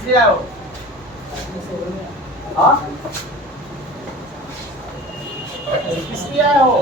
किस लिए आए हो? हाँ, किस लिए आए हो?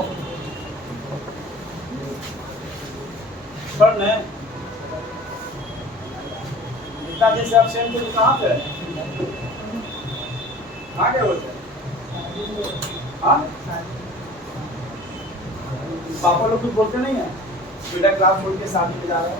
पढ़ने। इतना दिन से आप सेम थे, कहाँ थे? कहाँ गए होते? हाँ, पापा लोग कुछ बोलते नहीं है? बेटा क्लास छोड़ के शादी में जा रहे हो?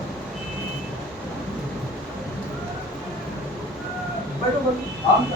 बैठो बैठो, आराम से।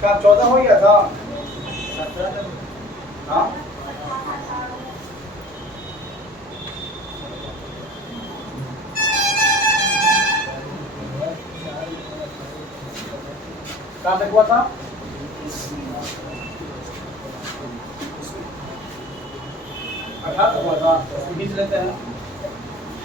क्या 14 हो गया था? 17। हाँ, कहाँ तक हुआ था? 18 तक हुआ था। खींच लेते हैं।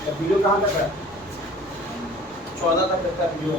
तो वीडियो कहाँ तक है? 14 तक रहता है वीडियो।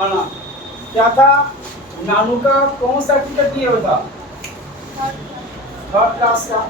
है ना? क्या था? नानू का कौन सा टिकट दिया हुआ था? 3rd क्लास का।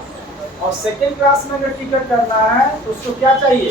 और 2nd क्लास में अगर टिकट करना है तो उसको क्या चाहिए?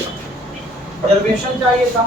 रिजर्वेशन चाहिए था।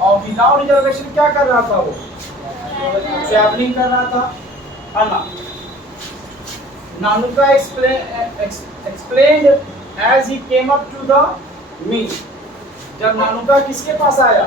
और विदाउट रिजर्वेशन क्या कर रहा था वो? ट्रैवलिंग कर रहा था। है ना? नानू का explained as he came up to the me. जब नानू का किसके पास आया?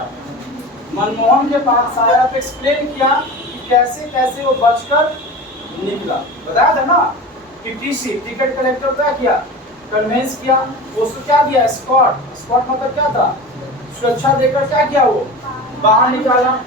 मनमोहन के पास आया तो एक्सप्लेन किया कि कैसे कैसे वो बचकर निकला। बताया था ना कि टीसी टिकट कलेक्टर क्या किया? कन्वेंस किया। उसको क्या दिया? स्कॉट। स्कॉट मतलब क्या था? सुरक्षा देकर क्या किया? वो बाहर निकाला।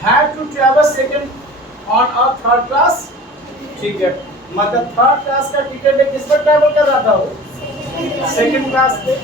had to travel second on a 3rd class ticket. मतलब 3rd क्लास का टिकट ले किस पर ट्रैवल कर रहा था वो? 2nd क्लास पे।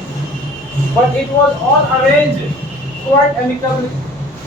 But it was all arranged quite amicably.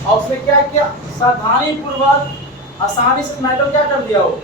और उसने क्या किया? सावधानी पूर्वक आसानी से मैटर क्या कर दिया? वो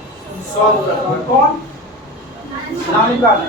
सॉल्व कर दिया। कौन? नामिका ने।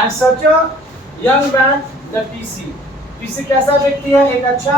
And such a young man the TC. TC कैसा व्यक्ति है? एक अच्छा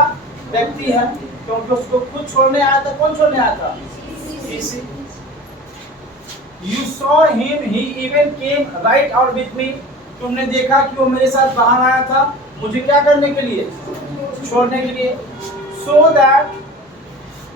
व्यक्ति है, क्योंकि उसको खुद छोड़ने आया था। कौन छोड़ने आया था? TC. You saw him, he even came right out with me. तुमने देखा कि वो मेरे साथ बाहर आया था, मुझे क्या करने के लिए? छोड़ने के लिए। So that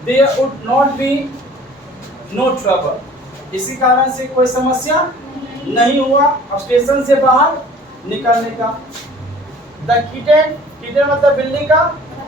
there would not be no trouble. इसी कारण से कोई समस्या नहीं हुआ अब स्टेशन से बाहर निकलने का। The kitten, kitten मतलब बिल्ली का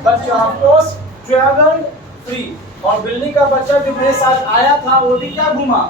बच्चा, of course traveled free. और बिल्ली का बच्चा जो मेरे साथ आया था वो भी क्या घूमा?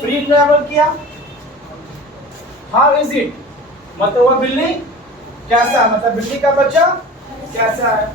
फ्री ट्रैवल किया। How is it? मतलब वह बिल्ली कैसा? मतलब बिल्ली का बच्चा कैसा है?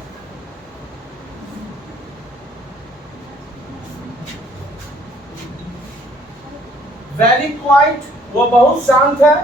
वेरी क्वाइट, वो बहुत शांत है।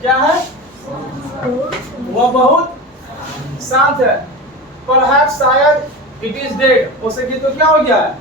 क्या है? वो बहुत शांत है। परहैप्स शायद इट इज डेड। हो सके तो क्या हो गया है?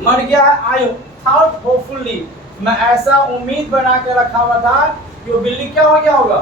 मर गया है। आई थॉट होपफुली, मैं ऐसा उम्मीद बना के रखा हुआ था कि वो बिल्ली क्या हो गया होगा?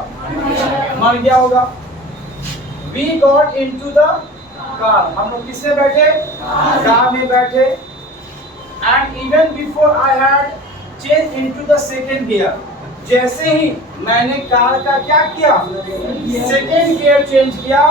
मर गया होगा। We got into the car. हम लोग किसमें बैठे? कार में बैठे। And even before I had changed into the second gear. जैसे ही मैंने कार का क्या किया? सेकेंड गियर चेंज किया।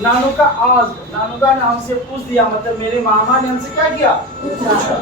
नानू का आज, नानू का ने हमसे पूछ दिया, मतलब मेरे मामा ने हमसे क्या किया? पूछा।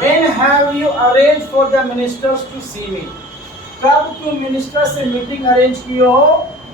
When have you arranged for the ministers to see me? कब तुम मिनिस्टर से मीटिंग अरेंज की हो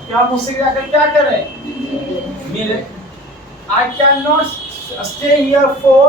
कि आप मुझसे जाकर क्या करें? मिले। I cannot stay here for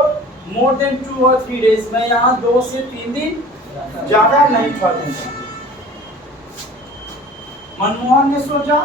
more than 2 or 3 days. मैं यहाँ 2 से 3 दिन ज्यादा नहीं ठहरूंगा। मनमोहन ने सोचा,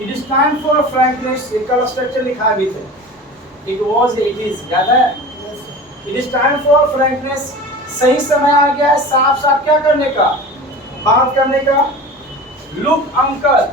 it is time for frankness. एक कल स्ट्रक्चर लिखा भी थे। इट वॉज, इट इज, याद है? It is time for frankness. सही समय आ गया है साफ साफ क्या करने का? बात करने का। लुक अंकल,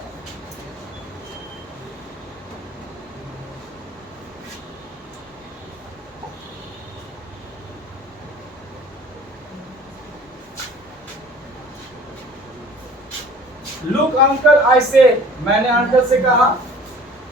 लुक अंकल आई से, मैंने अंकल से कहा,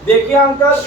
देखिए uncle,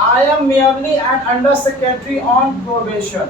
I am merely N under secretary on probation.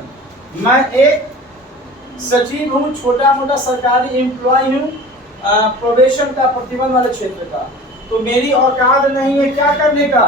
मैं एक सचिव हूँ, छोटा मोटा सरकारी एम्प्लॉय हूँ प्रोबेशन का, प्रतिबंध वाले क्षेत्र का। तो मेरी औकात नहीं है क्या करने का,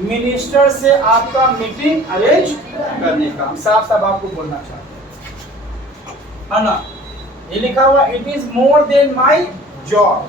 मिनिस्टर से आपका मीटिंग अरेंज करने का। साफ साफ आपको बोलना चाहते हैं, है ना। ये लिखा हुआ it is more than my job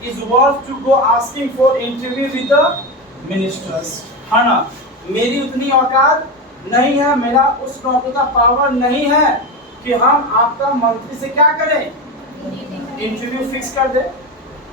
is worth to go asking for interview with the ministers, है ना। मेरी उतनी औकात नहीं है, मेरा उस नौकरी का पावर नहीं है कि हम आपका मंत्री से क्या करें, इंटरव्यू फिक्स कर दे।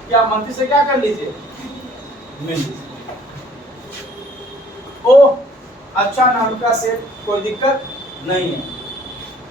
क्या मंत्री से क्या कर लीजिए, मिल लीजिए। ओह अच्छा नानुका से कोई दिक्कत नहीं है।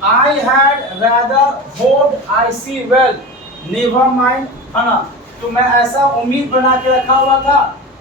I had rather hope I see well, never mind, है ना। तो मैं ऐसा उम्मीद बना के रखा हुआ था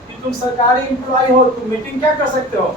कि तुम सरकारी एम्प्लॉय हो, तुम मीटिंग क्या कर सकते हो,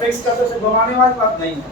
फिक्स कर सकते हो, घुमाने वाली बात नहीं है।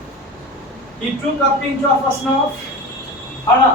He took a pinch of snuff, है ना।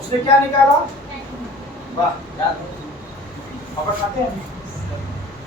उसने क्या निकाला, वाह याद है, खबर खाते हैं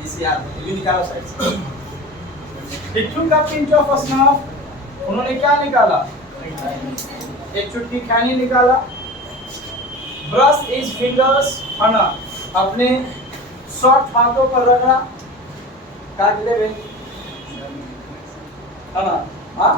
इसे याद है, ये निकालो साइड से। He took a pinch of snuff, उन्होंने क्या निकाला, एक चुटकी खैनी निकाला। ब्रश इज फिंगर्स, है ना, अपने सॉफ्ट हाथों पर रखना, काट ले वे, है ना। हाँ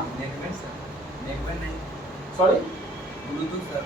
सॉरी ब्लूटूथ सर,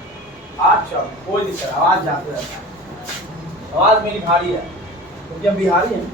अच्छा कोई दिक्कत, आवाज जाते रहता है, आवाज मेरी भारी है क्योंकि हम बिहारी हैं,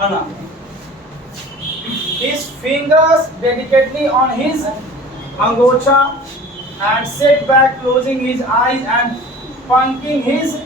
है ना। His fingers delicately on his अंगोछा and sat back closing his eyes and punking his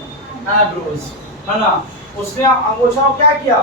eyebrows, है ना। उसने अंगोछा को क्या किया,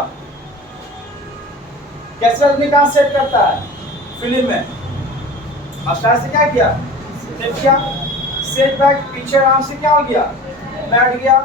कैसे आदमी कहाँ सेट करता है फिल्म में, अस्टार से क्या किया, सेट किया, सेट बैक, पीछे आराम से क्या हो गया, बैठ गया।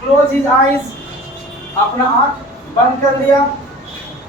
क्लोज हिज आईज, अपना आंख बंद कर लिया।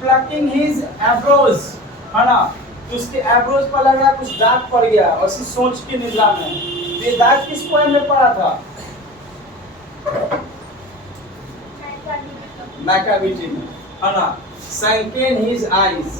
प्लकिंग हिज एब्रोज, है ना, तो उसके एब्रोज पर लग रहा है कुछ दाग पड़ गया, और इसी सोच की निद्रा में। ये दाग किस पोएम में पड़ा था, मैकाविटी में, है ना। Sunken his eyes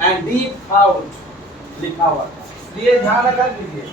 and deep thought लिखा हुआ था, ये ध्यान रखा कीजिए,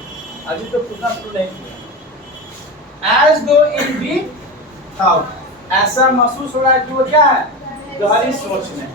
अभी तो पूछना शुरू नहीं किया। As though in deep thought, ऐसा महसूस हो रहा है कि वो क्या है, गहरी सोच में।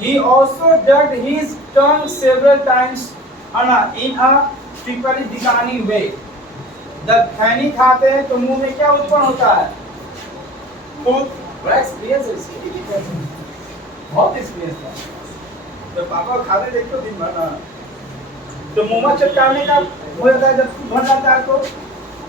He also dug his tongue several times, है ना, in a typically दिखानी way। जब खैनी खाते हैं तो मुंह में क्या उत्पन्न होता है, बड़ा एक्सपीरियंस है इसके, बहुत एक्सपीरियंस था। तो पापा खाते देखते हो दिन भर ना, तो मुंह में चटकाने का हो जाता है, जब भर जाता है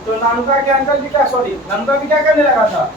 तो नानुका के अंकल भी क्या, सॉरी नानुका भी क्या करने लगा था,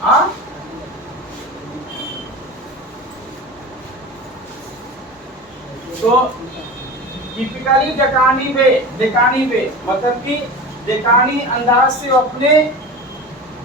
हाँ तो टिपिकली डेकानी वे मतलब कि डेकानी अंदाज से अपने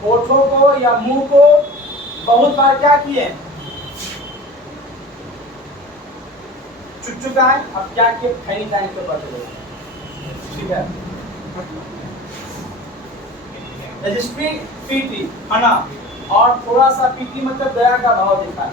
होठों को या मुंह को बहुत बार क्या किए, चुचुकाए। अब क्या किए, खैनी टाइम पे पढ़ते रहो, ठीक है। रजिस्ट्री पीटी, है ना, और थोड़ा सा पीटी मतलब दया का भाव दिखा।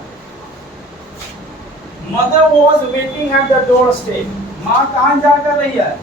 Mother was waiting at the door step, माँ कहाँ जा कर रही है,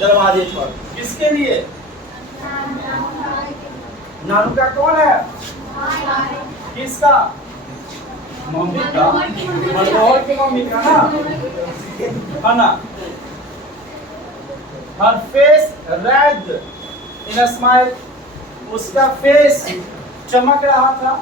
दरवाजे पर, किसके लिए, नानू का कौन है, किसका, मम्मी का, मनोहर की मम्मी का ना, है ना। Her face red in a smile, उसका फेस चमक रहा था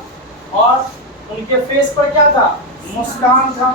और उनके फेस पर क्या था, मुस्कान था।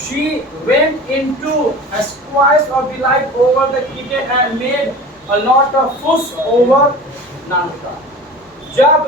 She went into a squeeze of delight over the kitten and made a lot of fuss over नानुका। जब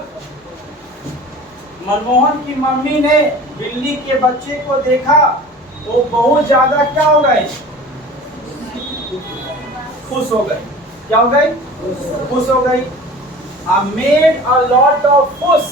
मनमोहन की मम्मी ने बिल्ली के बच्चे को देखा तो बहुत ज्यादा क्या हो गई, खुश हो गई। क्या हो गई, खुश हो गई। made a lot of fuss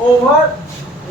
over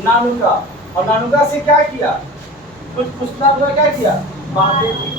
नानुका, और नानुका से क्या किया, कुछ फुसला हुआ, क्या किया, बातें की।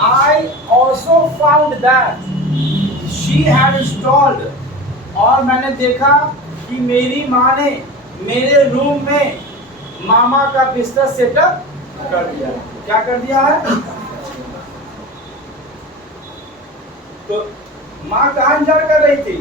I also found that she had installed, और मैंने देखा कि मेरी माँ ने मेरे रूम में मामा का बिस्तर सेटअप कर दिया। क्या कर दिया है? तो माँ कहाँ इंतजार कर रही थी?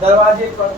दरवाजे पर।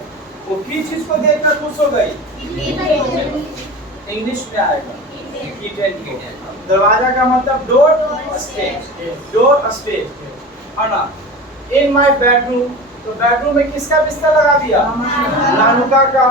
वो किस चीज को देखकर खुश हो गई? इंग्लिश में आएगा दरवाजा का मतलब डोर स्टेज, डोर स्टेज है ना। इन माय बेडरूम, तो बेडरूम में किसका बिस्तर लगा दिया? नानुका का।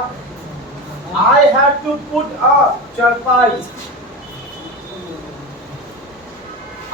I had to put a charpai,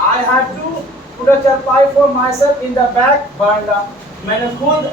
I had to put a charpai for myself in the back baramda. मैंने खुद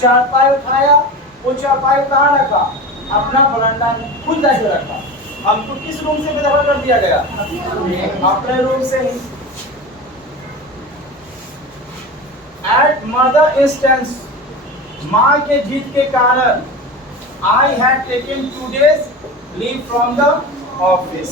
चारपाई उठाया। वो चारपाई कहाँ रखा? अपना बरामदा में खुद जाके रखा। हमको किस रूम से बेदखल कर दिया गया? अपने रूम से ही। एट मदर इंस्टेंस, माँ के जिद के कारण, I had taken 2 days leave from the office.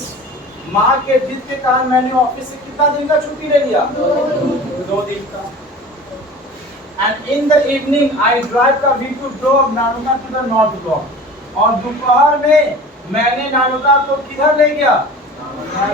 माँ के जिद के कारण मैंने ऑफिस से कितना दिन का छुट्टी ले लिया? 2 दिन का। And in the evening I drive का V2 block Nanuka to the North Block. और दोपहर में मैंने नानुका को किधर ले गया?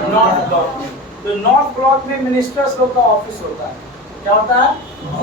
North Block. तो नॉर्थ ब्लॉक में मिनिस्टर्स लोग का ऑफिस होता है। क्या होता है?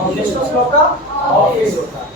मिनिस्टर्स लोग का ऑफिस होता है।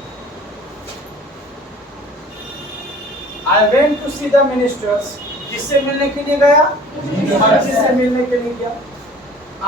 I went to see the ministers। किससे मिलने के लिए गया? मंत्री से मिलने के लिए गया।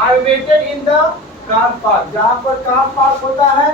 I waited in the car park। जहाँ पर कार पार्क होता है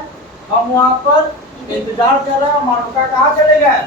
हम वहाँ पर इंतजार कर रहे हैं। नानुका कहाँ चले गए?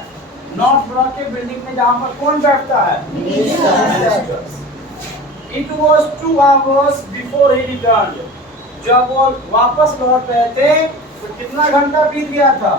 नॉर्थ ब्लॉक के बिल्डिंग में जहाँ पर कौन बैठता है? Ministers. It was 2 hours before he returned। जब वो वापस लौट रहे थे तो कितना घंटा बीत गया था?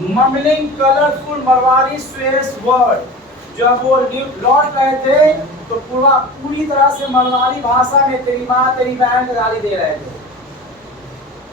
Mumbling colourful Marwari Suez word. जब वो लौट रहे थे तो पूरी तरह से मरवाड़ी भाषा में तेरी माँ तेरी बहन को गाली दे रहे थे।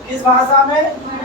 किस भाषा में?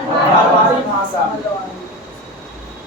मरवाड़ी भाषा में।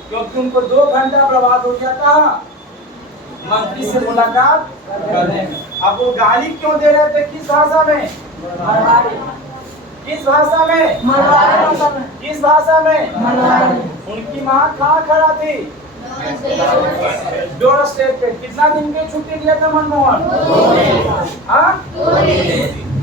क्योंकि उनको 2 घंटा बर्बाद हो गया था मंत्री से मुलाकात करने में। अब वो गाली क्यों दे रहे थे? किस भाषा में? किस भाषा में? किस भाषा में? उनकी माँ कहाँ खड़ा थी? डोर स्टेज पे। कितना दिन की छुट्टी लिया था मनमोहन? हाँ?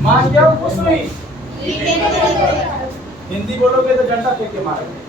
माँ क्यों खुश हुई? हिंदी बोलोगे तो डंडा फेंक के मारेंगे।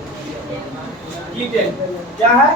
क्या है?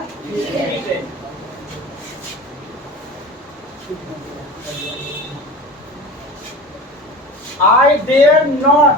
I dare not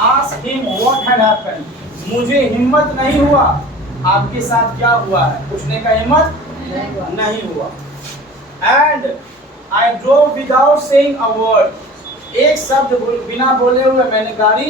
ask him what had happened। मुझे हिम्मत नहीं हुआ आपके साथ क्या हुआ है पूछने का, हिम्मत नहीं हुआ। And I drove without saying a word। एक शब्द बिना बोले हुए मैंने गाड़ी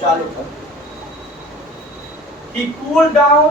चालू कर दी। He cooled down।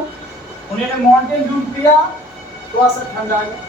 उन्होंने माउंटेन ड्यू पिया, थोड़ा सा ठंडा गया।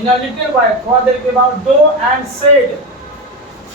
In a little while, थोड़ा देर के बाद दो and said।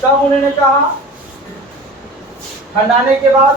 तब उन्होंने कहा ठंडाने के बाद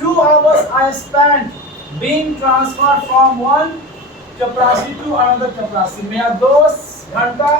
2 hours I spent being transferred from one चपरासी to another चपरासी। मेरा 2 घंटा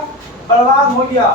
बर्बाद हो गया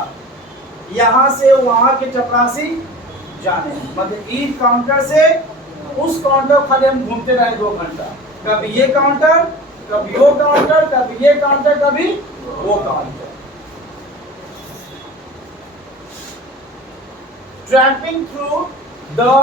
यहाँ से वहाँ के चपरासी जाने। मतलब एक काउंटर से उस काउंटर खाली हम घूमते रहे 2 घंटा। कभी ये काउंटर, कभी वो काउंटर, कभी ये काउंटर, कभी वो counter. Tramping through the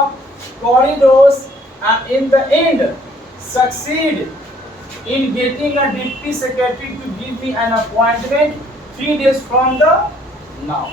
corridors and in the end succeed in getting a deputy secretary to give me an appointment 3 days from the now।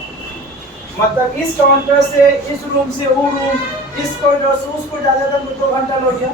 मतलब इस काउंटर से इस रूम से वो रूम, इस कॉरिडोर से उसको जाने तक 2 घंटा लग गया।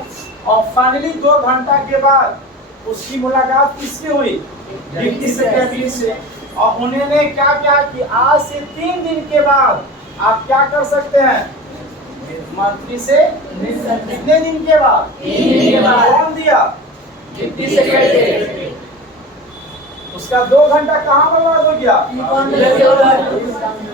और फाइनली 2 घंटा के बाद उसकी मुलाकात किससे हुई? डिप्टी सेक्रेटरी से। और उन्होंने क्या क्या कि आज से 3 दिन के बाद आप क्या कर सकते हैं? मंत्री से कितने दिन के बाद? 3 दिन के बाद। कौन दिया? Deputy secretary. उसका 2 घंटा कहाँ बर्बाद हो गया?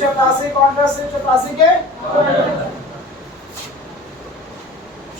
चपरासी काउंटर से चपरासी के।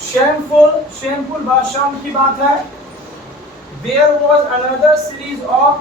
शेमफुल बहुत शाम की बात है। There was another series of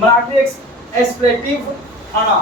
Marathi एक्सप्लेटिव आना।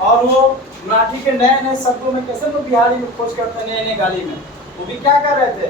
और वो मराठी के नए नए शब्दों में कैसे लोग बिहारी में खोज करते हैं नए नए गाली में। वो भी क्या कर रहे थे?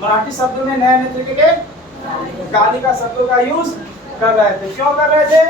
मराठी शब्दों में नए नए तरीके के गाली का शब्दों का यूज कर रहे थे। क्यों कर रहे थे?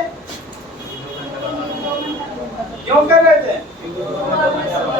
क्यों कर रहे थे?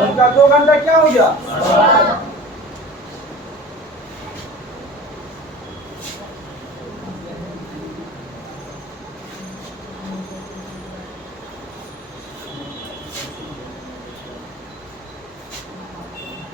उनका 2 घंटा क्या हो गया?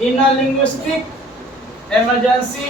In a linguistic emergency,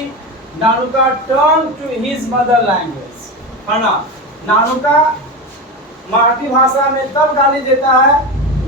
नानुका turned to his mother language. है ना? नानुका मराठी भाषा में तब गाली देता है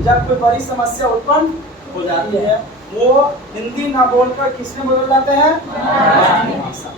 जब कोई बड़ी समस्या उत्पन्न हो जाती है। वो हिंदी ना बोलकर किसमें बदल जाते हैं? मराठी भाषा।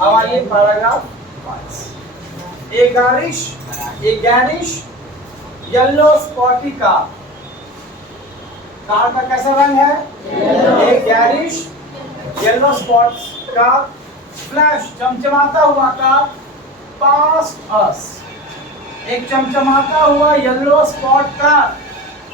अब आइए पैराग्राफ 5। ए गैरिश येलो स्पॉटी कार का कैसा रंग है? एक गैरिश येलो स्पॉट का फ्लैश चमचमाता हुआ कार पास्ट अस। एक चमचमाता हुआ येलो स्पॉट का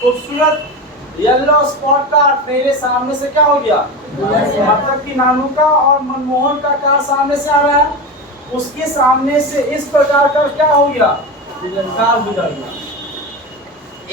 खूबसूरत येलो स्पॉट का मेरे सामने से क्या हो गया? मतलब कि नानुका और मनमोहन का कार सामने से आ रहा है, उसके सामने से इस प्रकार का क्या हो गया? कार गुजर गया।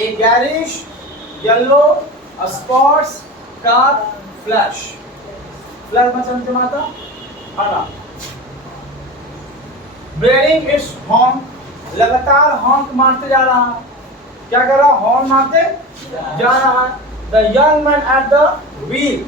एक garish yellow spots car flash में चमचमाता हरा। ब्रेडिंग इट्स हॉर्न, लगातार हॉर्न मारते जा रहा है। क्या कर रहा? हॉर्न मारते जा रहा है। The young man at the wheel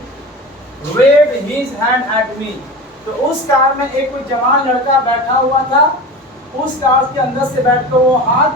waived his hand at me. तो उस कार में एक कोई जवान लड़का बैठा हुआ था, उस कार के अंदर से बैठकर वो हाथ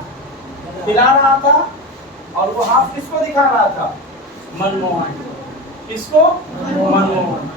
हिला रहा था, और वो हाथ किसको दिखा रहा था? मनमोहन। किसको? Manmohan.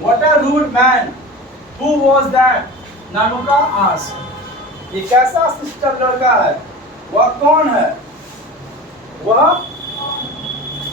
What a rude man! Who was that? नानुका asked. ये कैसा शिष्ट लड़का है? वह कौन है? वह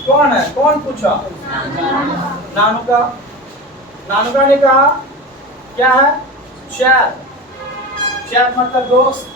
कौन है? कौन पूछा? नानुका ने कहा क्या है? चैप मतलब दोस्त,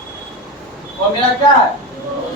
और मेरा क्या है?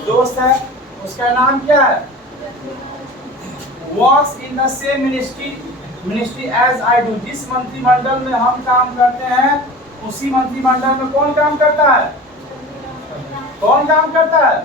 दोस्त है। उसका नाम क्या है? Works in the same ministry as I do. जिस मंत्रिमंडल में हम काम करते हैं, उसी मंत्रिमंडल में कौन काम करता है? कौन काम करता है?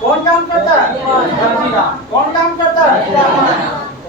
कौन काम करता है? रतिराम। कौन काम करता है?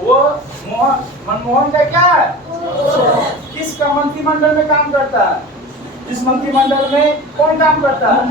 वो मनमोहन का क्या है? किस का मंत्रिमंडल में काम करता है? जिस मंत्रिमंडल में कौन काम करता है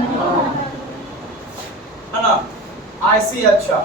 ना? I see. अच्छा,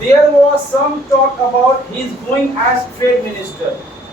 there was some talk about his going as trade minister.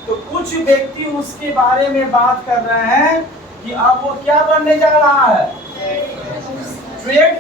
तो कुछ व्यक्ति उसके बारे में बात कर रहे हैं कि अब वो क्या बनने जा रहा है? Trade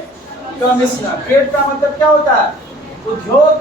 commissioner. ट्रेड का मतलब क्या होता है? उद्योग।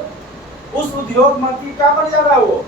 उस उद्योग मंत्री क्या बनने जा रहा है? वो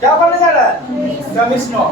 क्या बनने जा रहा है? कमिश्नर।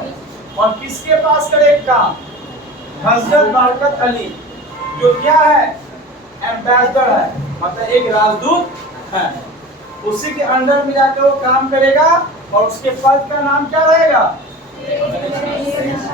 और किसके पास करे काम? हजरत बरकत अली, जो क्या है? एम्बेसडर है, मतलब एक राजदूत है। उसी के अंडर में जाकर वो काम करेगा, और उसके पद का नाम क्या रहेगा?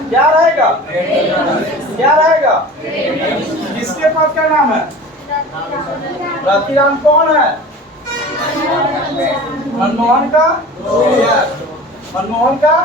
क्या रहेगा? क्या रहेगा? किसके पद का नाम है? रतिराम कौन है? मनमोहन का मनमोहन का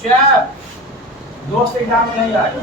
चैप। दोस्त एग्जाम में नहीं आएगा।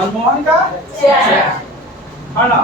मनमोहन का चैप है ना?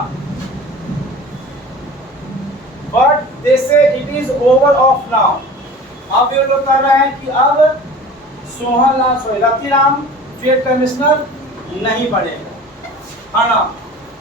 But they say it is over of now. अब ये लोग कह रहे हैं कि अब रतिराम ट्रेड कमिश्नर नहीं बनेगा, है ना?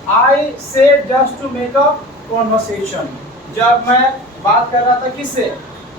I said just to make a conversation. जब मैं बात कर रहा था किससे?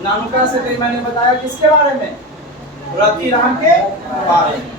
नानुका से। तो मैंने बताया किसके बारे में? रतिराम के बारे में।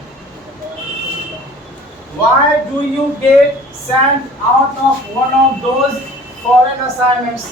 Why do you get sent out of one of those foreign assignments?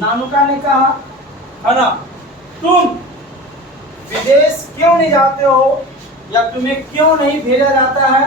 नानुका ने कहा, है ना, तुम विदेश क्यों नहीं जाते हो, या तुम्हें क्यों नहीं भेजा जाता है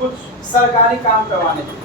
कुछ सरकारी काम करवाने के लिए?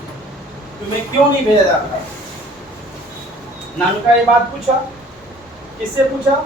तुम्हें क्यों नहीं भेजा जाता है? नानुका ये बात पूछा। किससे पूछा?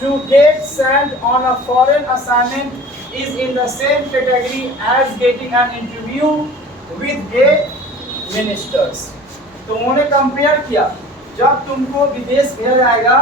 To get sent on a foreign assignment is in the same category as getting an interview with a ministers. तो उन्होंने कंपेयर किया, जब तुमको विदेश भेजा जाएगा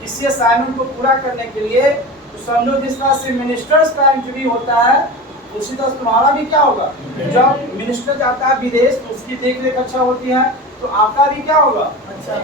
किसी असाइनमेंट को पूरा करने के लिए, तो समझो जिस तरह से मिनिस्टर्स का इंटरव्यू होता है उसी तरह तुम्हारा भी क्या होगा। जब मिनिस्टर जाता है विदेश तो उसकी देख रेख अच्छा होती है, तो आपका भी क्या होगा अच्छा,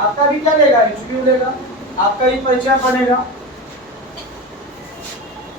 आपका भी क्या लेगा, इंटरव्यू लेगा, आपका भी परिचय बनेगा।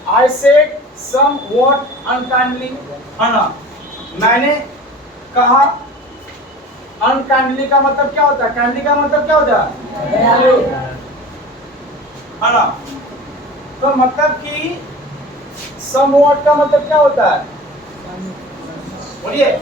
I said somewhat unkindly, है ना, मैंने कहा। अनकाइंडली का मतलब क्या होता है, काइंडली का मतलब क्या होता है, दयालु, है ना। तो मतलब कि समवॉट का मतलब क्या होता है, बोलिए।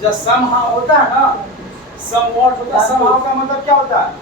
जब समहाउ होता है ना, समवॉट होता है, समहाउ का मतलब क्या होता है,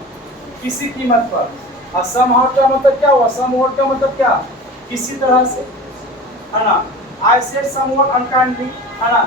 किसी कीमत पर। और समहाउ का मतलब क्या हुआ, समवॉट का मतलब क्या, किसी तरह से, है ना। आई सेड समवॉट अनकाइंडली, है ना,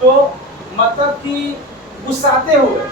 तो मतलब कि गुस्साते हुए,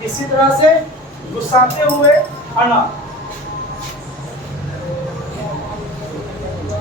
किसी तरह से गुस्साते हुए, है ना।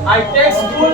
I textful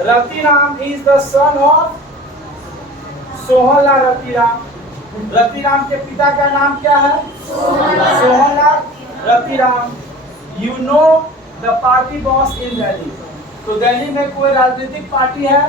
Ratiram is the son of Sohanlal Ratiram. Ratiram के पिता का नाम क्या है, Sohanlal Ratiram. You know the party boss in Delhi। तो दिल्ली में कोई राजनीतिक पार्टी है,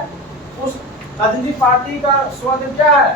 उस राजनीतिक पार्टी का स्वागत क्या है,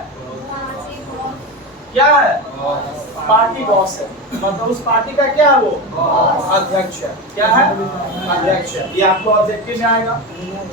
क्या है, पार्टी बॉस है, मतलब उस पार्टी का क्या है, वो अध्यक्ष है। क्या है, अध्यक्ष है। ये आपको ऑब्जेक्टिव में आएगा,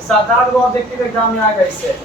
7-8 को ऑब्जेक्टिव एग्जाम में आएगा इससे।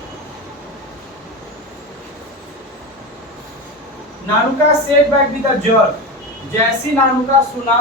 नानुका सेट बैक विद द जज। जैसी नानुका सुना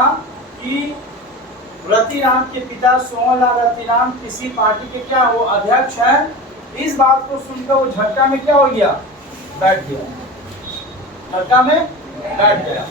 कि रतिराम के पिता सोहनलाल रतिराम किसी पार्टी के क्या वो अध्यक्ष है, इस बात को सुनकर वो झटका में क्या हो गया, बैठ गया, झटका में बैठ गया।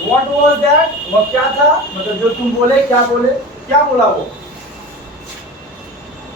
What was that? वो क्या था, मतलब जो तुम बोले, क्या बोले, क्या बोला वो,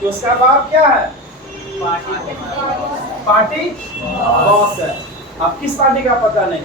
तो उसका बाप क्या है, पार्टी बॉस है। अब किस पार्टी का पता नहीं।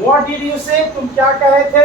What did you say? तुम क्या कहे थे,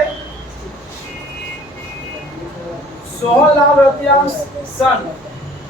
सोहनलाल रतिराम सन,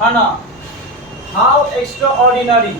है ना। How extraordinary,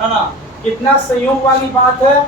है ना, कितना संयोग वाली बात है।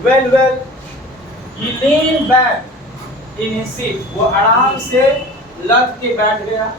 Well, he leaned back in his seat। वो आराम से लग के बैठ गया।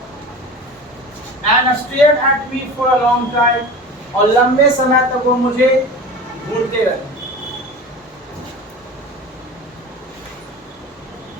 And stared at me for a long time। और लंबे समय तक वो मुझे घूरते रहे।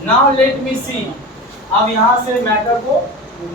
Now let me see। अब यहाँ से मैटर को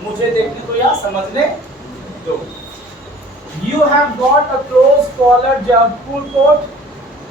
मुझे देखने दो या समझने दो। You have got a close collared Jaipur coat।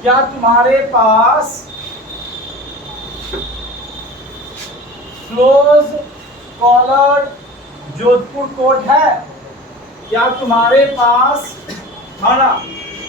क्या तुम्हारे पास क्लोज कॉलर जोधपुर कोट है, क्या तुम्हारे पास, है ना,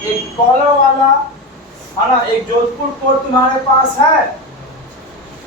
एक कॉलर वाला, है ना, एक जोधपुर कोट तुम्हारे पास है।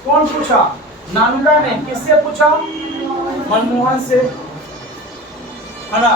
कौन पूछा, नानुका ने। किससे पूछा, मनमोहन से, है ना।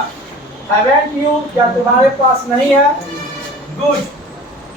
हैवेंट यू, क्या तुम्हारे पास नहीं है। Good.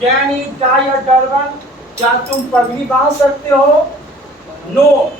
Can you tie a turban, क्या तुम पगड़ी बांध सकते हो। No,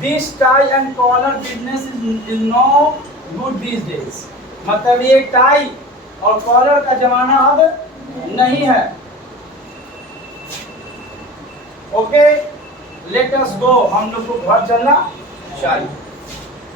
this tie and collar business is no good these days. मतलब ये टाई और कॉलर का जमाना अब नहीं है। ओके, लेट अस गो, हम लोग को घर चलना चाहिए।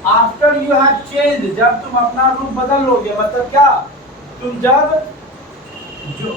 आफ्टर यू हैव चेंज, जब तुम अपना रूप बदल लोगे, मतलब क्या, तुम जब जो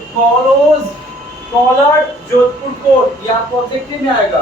कॉलर्ड जोधपुर कोट, ये आपको ऑब्जेक्टिव में आएगा।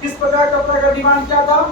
किस प्रकार कपड़ा का डिमांड क्या था,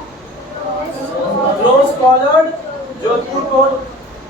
क्लोज कॉलर्ड जोधपुर कोट।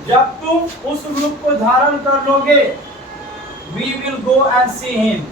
जब तुम उस रूप को धारण कर लोगे, we will go and see him,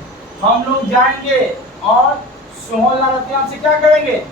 हम लोग जाएंगे और सोहनलाल रतिराम से क्या करेंगे,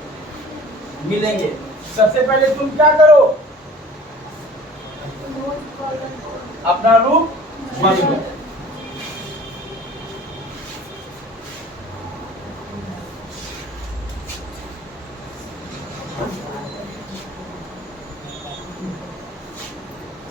मिलेंगे। सबसे पहले तुम क्या करो, अपना रूप बदलो।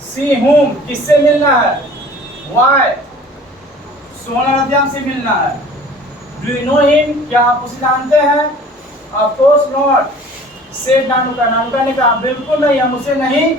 सी होम, किससे मिलना है, वाई, सोहनलाल रतिराम से मिलना है। डू यू नो हिम, क्या आप उसे जानते हैं। Of course not, said Nanuka, Nanuka ने कहा बिल्कुल नहीं, हम उसे नहीं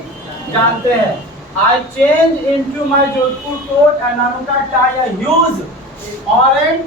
जानते हैं। I change into my Jodhpur coat and Nanuka tie a huge orange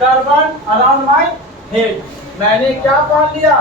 turban around my head. मैंने क्या पहन लिया?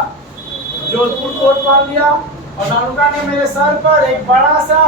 जोधपुर कोट पहन लिया, और नानुका ने मेरे सर पर एक बड़ा सा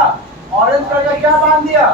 ऑरेंज कलर का क्या बांध दिया?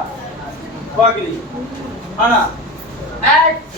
पगड़ी, है ना। एक्ट,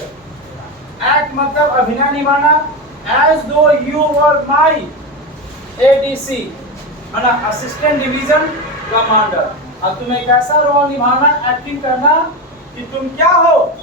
एक्ट मतलब अभिनय निभाना, एज दो यू वर माई एडीसी, है ना, असिस्टेंट डिवीजन कमांडर। अब तुम्हें कैसा रोल निभाना, एक्टिंग करना कि तुम क्या हो?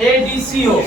एडीसी हो,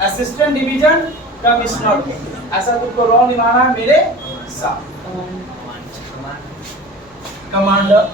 असिस्टेंट डिवीजन कमिश्नर हो। ऐसा तुमको रोल निभाना है मेरे साथ। Commander,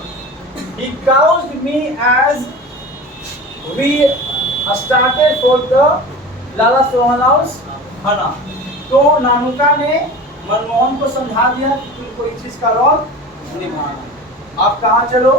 he caused me as we started for the Lala Sohan house, है ना। तो नानुका ने मनमोहन को समझा दिया कि तुमको इस चीज का रोल निभाना। आप कहाँ चलो?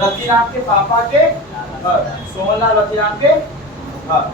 रतिराम के पापा के घर, सोहनलाल रतिराम के घर।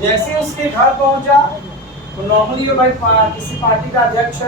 जैसे उसके घर पहुंचा तो नॉर्मली भाई किसी पार्टी का अध्यक्ष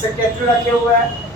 सेक्रेटरी रखे हुए हैं।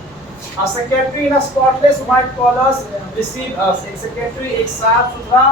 A secretary in a spotless white collars received us. एक सेक्रेटरी एक साफ सुथरा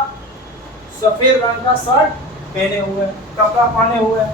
सफेद रंग का शर्ट पहने हुए, कपड़ा पहने हुए,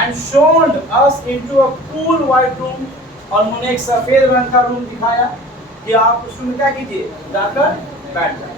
and shown us into a cool white room, और उन्होंने एक सफेद रंग का रूम दिखाया कि आप उस रूम में क्या कीजिए, जाकर बैठ जाए।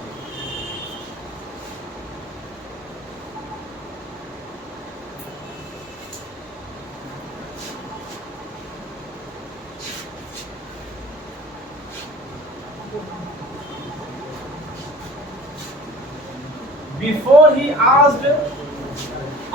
Before he asked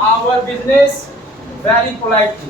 our business very politely,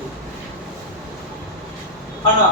है ना।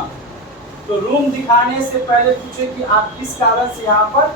तो रूम दिखाने से पहले पूछे कि आप किस कारण से यहाँ पर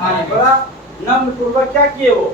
आए। बड़ा नम्र पूर्वक क्या किए वो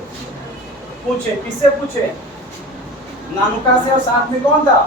पूछे। किससे पूछे? नानुका से, और साथ में कौन था?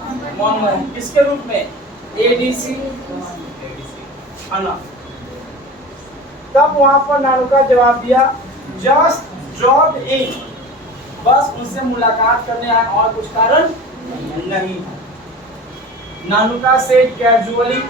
मनमोहन। किसके रूप में? एडीसी, है ना। तब वहां पर नानुका जवाब दिया, जस्ट ड्रॉप इन, बस उनसे मुलाकात करने आए और कुछ कारण नहीं। नानुका से कैजुअली,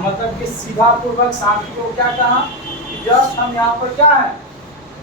मतलब कि सीधा पूर्वक शांति को क्या कहा कि जस्ट हम यहाँ पर क्या है,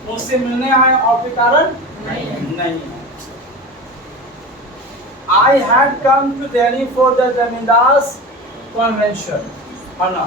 उनसे मिलने आए और कोई कारण नहीं। I had come to Delhi for the zamindars convention, है ना।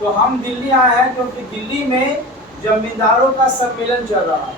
तो हम दिल्ली आए हैं क्योंकि दिल्ली में जमींदारों का सम्मेलन चल रहा है,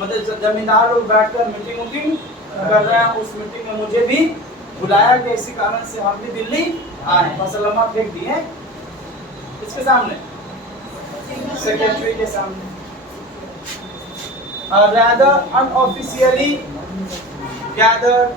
मतलब जमींदार लोग बैठकर मीटिंग कर रहे हैं। उस मीटिंग में मुझे भी बुलाया गया, इसी कारण से हम भी दिल्ली आए। मसलमा फेंक दिए इसके सामने, सेक्रेटरी के सामने। rather unofficially gathered,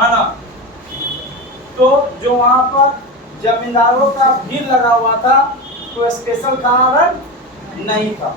है ना। तो जो वहाँ पर जमींदारों का भीड़ लगा हुआ था, तो स्पेशल कारण नहीं था।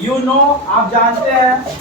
You know, आप जानते हैं,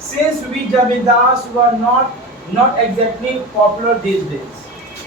since we zamindars were not exactly popular these days,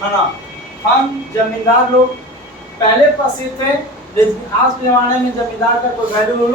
है ना। हम जमींदार लोग पहले प्रसिद्ध थे, लेकिन आज के जमाने में जमींदार का कोई वैल्यू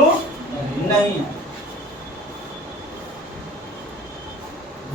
नहीं है।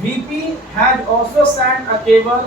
VP had also sent a cable,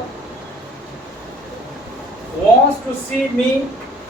wants to see me,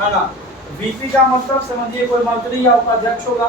है ना। VP का मतलब समझिए कोई मंत्री या उपाध्यक्ष होगा,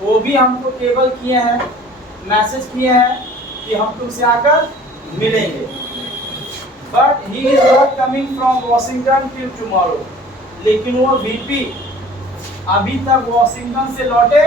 वो भी हमको केबल किए हैं, मैसेज किए हैं कि हम तुमसे आकर मिलेंगे। But he is not coming from Washington till tomorrow, लेकिन वो VP अभी तक वॉशिंगटन से लौटे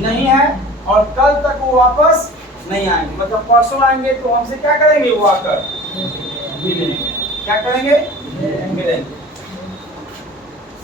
नहीं है और कल तक वो वापस नहीं आएंगे, मतलब परसों आएंगे। तो हमसे क्या करेंगे? वो आकर मिलेंगे। क्या करेंगे? मिलेंगे।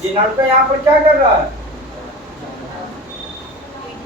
ये लड़का यहाँ पर क्या कर रहा है?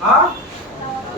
हाँ,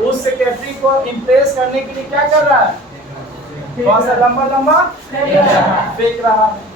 उस सेक्रेटरी को इम्प्रेस करने के लिए क्या कर रहा है? थोड़ा सा लंबा लंबा फेंक रहा है।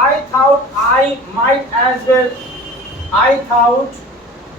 I thought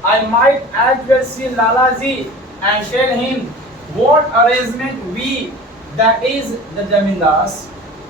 I might as well see Lala ji and tell him what arrangement we that is the zamindars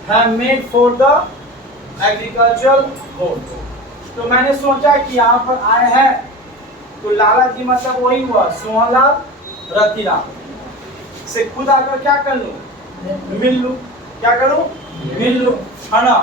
have made for the agricultural vote. तो मैंने सोचा कि यहाँ पर आए हैं तो लाला जी मतलब वही हुआ सोहनलाल रतीराम से खुद आकर क्या कर लूं मिल लूं, क्या करूं मिल लूं, है ना।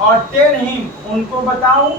और टेल हिम उनको बताऊं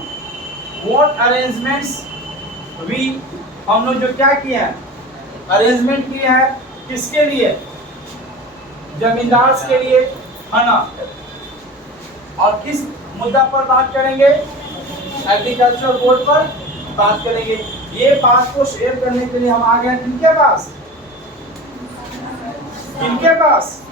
व्हाट अरेंजमेंट्स वी हम लोग जो क्या किए हैं अरेंजमेंट किए हैं किसके लिए जमींदार के लिए, है ना। और किस मुद्दा पर बात करेंगे एग्रीकल्चर बोर्ड पर बात करेंगे। ये बात को शेयर करने के लिए हम आ गए किनके पास, किनके पास,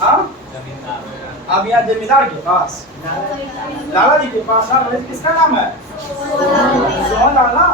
हाँ अब यहाँ जमींदार के पास लाला जी के पास। हाँ किसका नाम है सोहनलाल ना।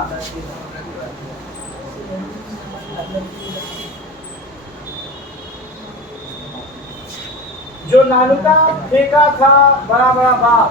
जो नानुका फेंका था बड़ा बड़ा बाप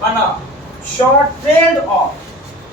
बना शॉर्ट ट्रेंड ऑफ,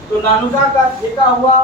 तो नानुका का फेंका हुआ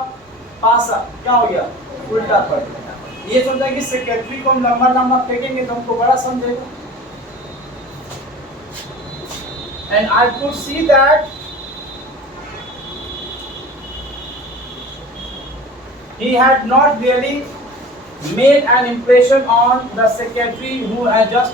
पासा क्या हो गया उल्टा पड़ गया। ये सोचता है कि सेक्रेटरी को हम लंबा लंबा फेंकेंगे तो हमको बड़ा समझेगा। And I could see that he had not really made an impression on the secretary who had just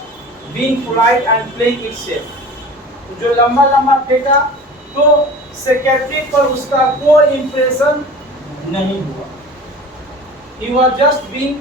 been polite and playing it safe. जो लंबा लंबा फेंका तो सेक्रेटरी पर उसका कोई इंप्रेशन नहीं हुआ। He was just being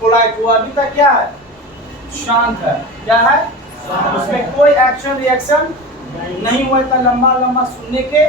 polite. वो अभी तक क्या है शांत है, क्या है उसमें कोई एक्शन रिएक्शन नहीं हुआ था लंबा लंबा सुनने के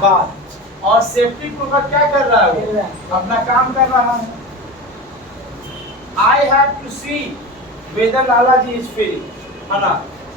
बाद। और सेफ्टी पूर्वक क्या कर रहा है वो अपना काम कर रहा है। I have to see whether Lala ji is free, है ना।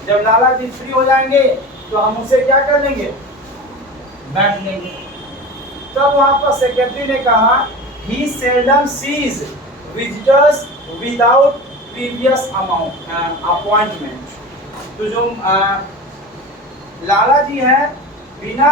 जब लाला जी फ्री हो जाएंगे तो हम उसे क्या कर लेंगे बैठ लेंगे। तब वहां पर सेक्रेटरी ने कहा he seldom sees visitors without previous appointment. तो जो लाला जी है बिना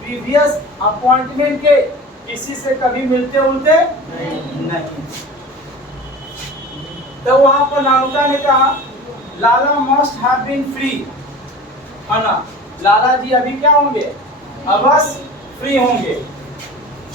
प्रीवियस अपॉइंटमेंट के किसी से कभी मिलते उलते नहीं। तो वहां पर नानुका ने कहा लाला मस्ट हैव बीन फ्री, है ना। लाला जी अभी क्या होंगे अवश्य फ्री होंगे।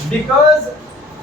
Because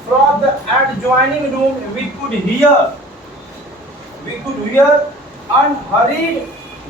from the adjoining room we could hear unhurried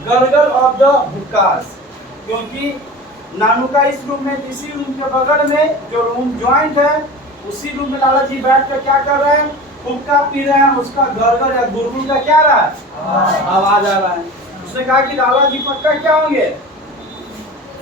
gurgle of the hookahs. क्योंकि नानुका इस रूम में इसी रूम के बगल में जो रूम ज्वाइंट है उसी रूम में लाला जी बैठ कर क्या कर रहे हैं हुक्का पी रहे हैं। उसका गरगल या गुरगुर का क्या रहा है आवाज आ रहा है। उसने कहा कि लाला जी पक्का क्या होंगे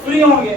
फ्री होंगे,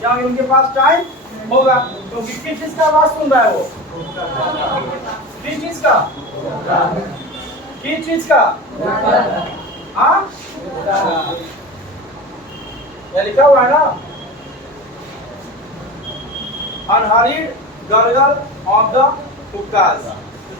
क्या होंगे उनके पास टाइम होगा। क्योंकि किस चीज का आवाज सुन रहा है वो किस चीज का, किस चीज का, हाँ लिखा हुआ है ना अनहरीड गरगल ऑफ द हुक्कास।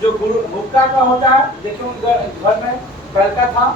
जो हुक्का का होता है देखो घर में पहल का था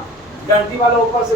डंडी वाला ऊपर से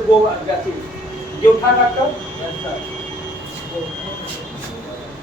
ये उठा रखकर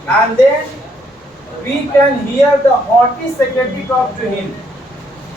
and then we can hear the haughty secretary talk to him.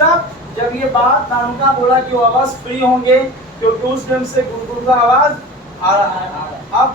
तब जब ये बात नानुका बोला कि वो आवाज फ्री होंगे क्योंकि उस टाइम से गुरगुर का आवाज आ रहा है। अब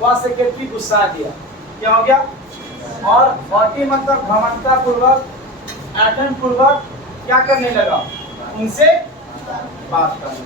वह सेक्रेटरी गुस्सा किया, क्या हो गया और हॉटी मतलब घमंडता पूर्वक एटन पूर्वक क्या करने लगा उनसे बात करने।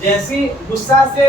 जैसी गुस्सा से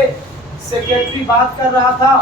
सेक्रेटरी बात कर रहा था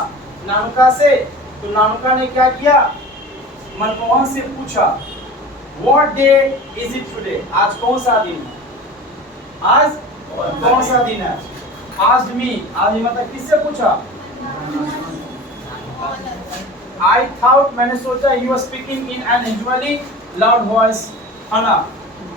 नानुका से तो नानुका ने क्या किया मनमोहन से पूछा what day is it today, आज कौन सा दिन है, आज कौन सा दिन है। आज मतलब किससे पूछा I thought मैंने सोचा he was speaking in an unusually loud voice, है ना।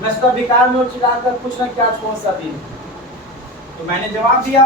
मैं उसका बेकार में चिल्लाकर पूछना क्या आज कौन सा दिन। तो मैंने जवाब दिया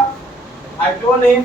I told him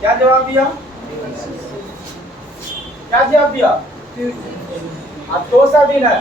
क्या जवाब दिया, क्या जवाब दिया आज कौन सा दिन है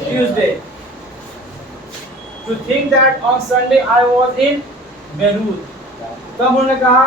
Tuesday. To think that on Sunday I was in Beirut. तब उन्होंने कहा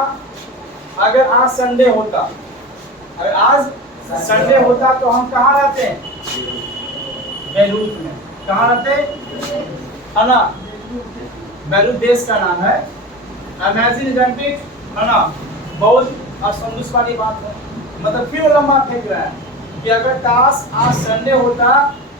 अगर आज संडे होता, अगर आज संडे होता तो हम कहाँ रहते हैं? बेरूत में। कहाँ रहते है ना? बेरूत देश का नाम है। अमेजिंग जंपिक है ना, बहुत असमंजस वाली बात है। मतलब क्यों लंबा फेंक रहा है कि अगर काश आज संडे होता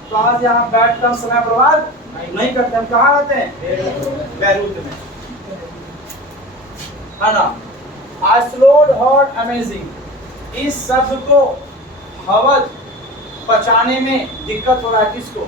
तो आज यहाँ बैठ कर समय बर्बाद नहीं करते। हम कहाँ रहते हैं? बेरूत में, है ना। आई स्लोड हॉट अमेजिंग, इस शब्द को हवज पचाने में दिक्कत हो रहा है किसको?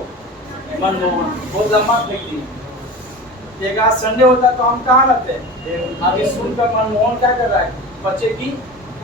मनमोहन। बहुत लंबा फेंक दिया। एक आज संडे होता तो हम कहाँ रहते हैं? अभी सुनकर मनमोहन क्या कर रहा है? पचे की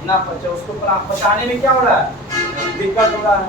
ना पचे, उसको पचाने में क्या हो रहा है? दिक्कत हो रहा है।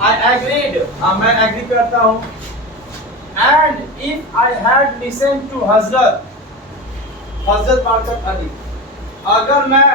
आई एग्रीड, मैं एग्री करता हूँ। And if I had listen to Hazrat, Hazrat Barkat Ali, अगर मैं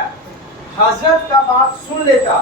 हजरत का बात सुन लेता,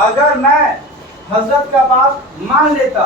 अगर मैं हजरत का बात मान लेता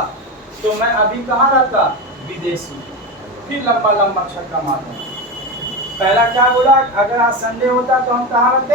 तो मैं अभी कहाँ रहता? विदेश में। फिर लंबा लंबा छक्का मारता। पहला क्या बोला? अगर आज संडे होता तो हम कहाँ रहते?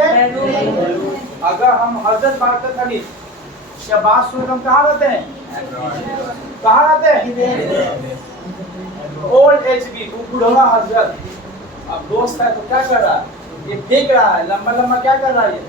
अगर हम हजरत बरकत अली की बात सुन, हम कहाँ रहते हैं? कहाँ रहते हैं? ओल्ड एचबी, बुढ़वा हजरत। अब दोस्त है तो क्या कर रहा है? ये फेंक रहा है, लंबा लंबा क्या कर रहा है? ये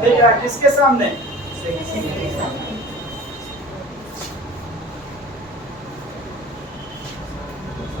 फेंक रहा है। किसके सामने?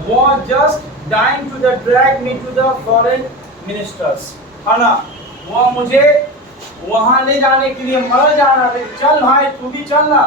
was just dying to the drag me to the foreign ministers, है ना। वो मुझे वहां ले जाने के लिए मर जा रहा था। चल भाई तू भी चल ना,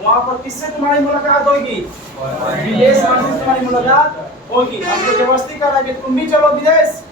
वहां पर किससे तुम्हारी मुलाकात होगी? विदेश मंत्री से तुम्हारी मुलाकात होगी। हम तो जबरदस्ती कर रहा है कि तुम भी चलो विदेश।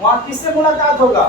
वहां किससे मुलाकात होगा?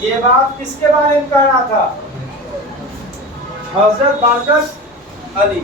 ये बात किसके बारे में कह रहा था? हजरत बरकत अली।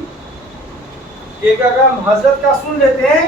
एक अगर हम हजरत का सुन लेते हैं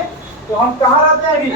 तो हम कहाँ रहते हैं अभी?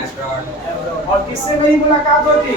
और किससे मेरी मुलाकात होती?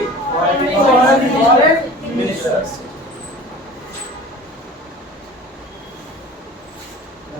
Foreign ministers.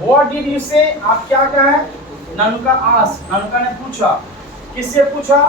What did you say? आप क्या कहे? ननुका आस, ननुका ने पूछा। किससे पूछा?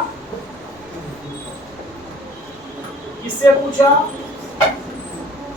किससे पूछा?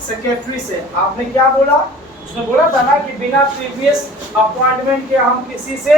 सेक्रेटरी से। आपने क्या बोला? उसने बोला था ना कि बिना प्रीवियस अपॉइंटमेंट के हम किसी से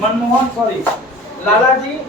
मनमोहन सॉरी लाला जी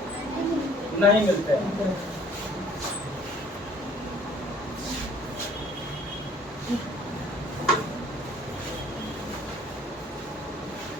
नहीं मिलते।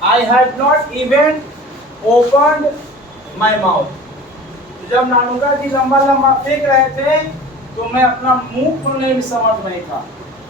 I had not even opened my mouth. जब नानुका जी लंबा लंबा फेंक रहे थे तो मैं अपना मुंह खोलने में समर्थ नहीं था,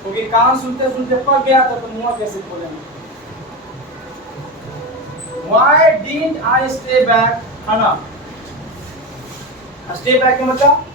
क्योंकि कान सुनते सुनते पक गया था तो मुंह कैसे खोलेंगे। Why didn't I stay back? है ना, stay back मतलब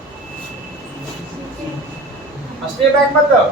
stay back मतलब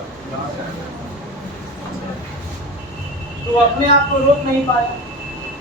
तो अपने आप को रोक नहीं पाया।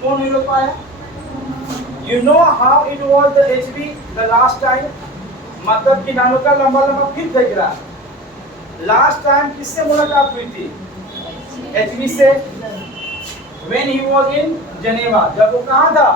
कौन नहीं रोक पाया? You know how it was the HB the last time? मतलब कि नानू का लंबा लंबा फिर देख रहा। लास्ट टाइम किससे मुलाकात हुई थी? HB से। When he was in Geneva, जब वो कहाँ था?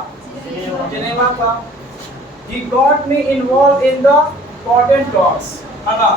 Geneva था। He got me involved in the cotton talks, है ना।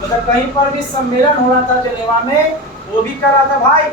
मतलब कहीं पर भी सम्मेलन हो रहा था जेनेवा में, वो भी कर रहा था भाई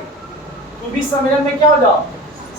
तू भी सम्मेलन में क्या हो जाओ,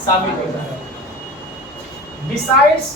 शामिल हो जाओ। Besides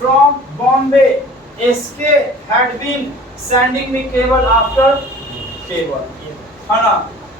from Bombay, SK had been sending me cable after cable, है ना।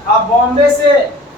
अब बॉम्बे से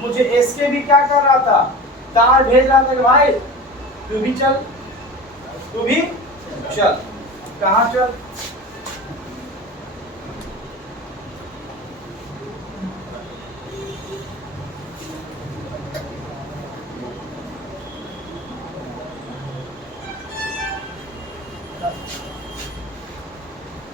मुझे SK भी क्या कर रहा था? तार भेज रहा था कि भाई तू भी चल, तू भी चल। कहाँ चल?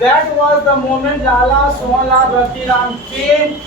That was the moment Lala Sohanlal Bhartiram came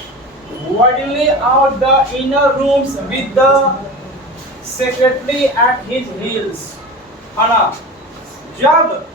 waddling out the inner rooms with the secretary at his heels, है ना। जब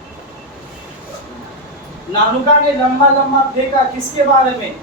नानुका ने लंबा लंबा फेंका किसके बारे में?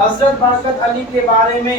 हजरत बरकत अली के बारे में।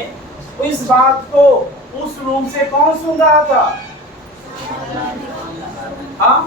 इस बात को उस रूम से कौन सुन रहा था? हाँ,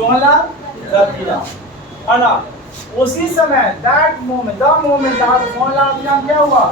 16 रख दिया, है ना। उसी समय दैट मोमेंट द मोमेंट सोहला क्या हुआ,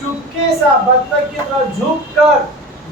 चुपके सा बत्तख की तरह झुक कर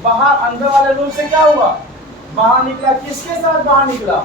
बाहर अंदर वाले रूम से क्या हुआ, बाहर निकला। किसके साथ बाहर निकला,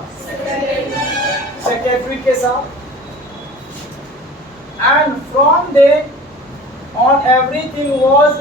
सेक्रेटरी के साथ। And from they on everything was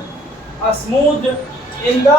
smooth in the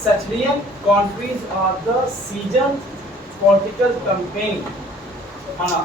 Sicilian countries are the season political campaign, है ना।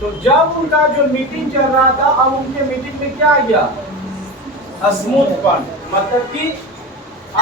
तो जब उनका जो मीटिंग चल रहा था, अब उनके मीटिंग में क्या आ गया, स्मूथपन, मतलब कि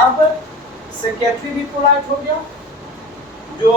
अब सेक्रेटरी भी पोलाइट हो गया, जो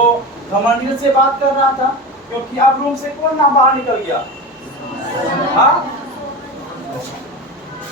कमांडर से बात कर रहा था, क्योंकि अब रूम से कौन ना बाहर निकल गया, हाँ,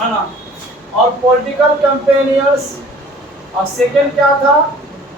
है ना। और पॉलिटिकल कैंपेनियर्स, और सेकंड क्या था,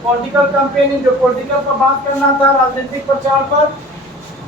पॉलिटिकल कैंपेनिंग, जो पॉलिटिकल पर बात करना था, राजनीतिक प्रचार पर,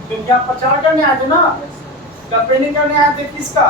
क्योंकि आप प्रचार करने आए थे ना, कैंपेनिंग करने आए थे किसका,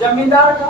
जमींदार का।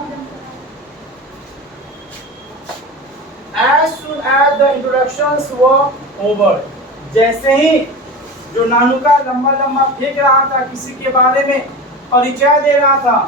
As soon as the introductions were over, जैसे ही जो नानू का लंबा लंबा फेंक रहा था, किसी के बारे में परिचय दे रहा था,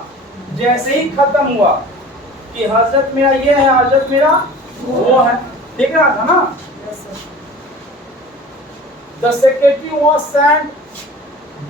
जैसे ही खत्म हुआ कि हजरत मेरा ये है, हजरत मेरा वो है, देख रहा था ना। The secretary was sent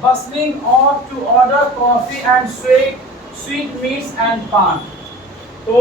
bustling off to order coffee and sweetmeats and pan. तो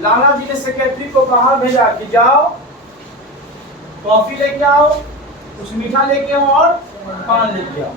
लाला जी ने सेक्रेटरी को बाहर भेजा कि जाओ कॉफी लेके आओ, कुछ मीठा लेके आओ और पान लेके आओ।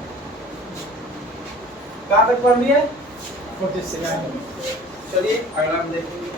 कहाँ तक पढ़ लिए, चलिए अगला हम देखेंगे।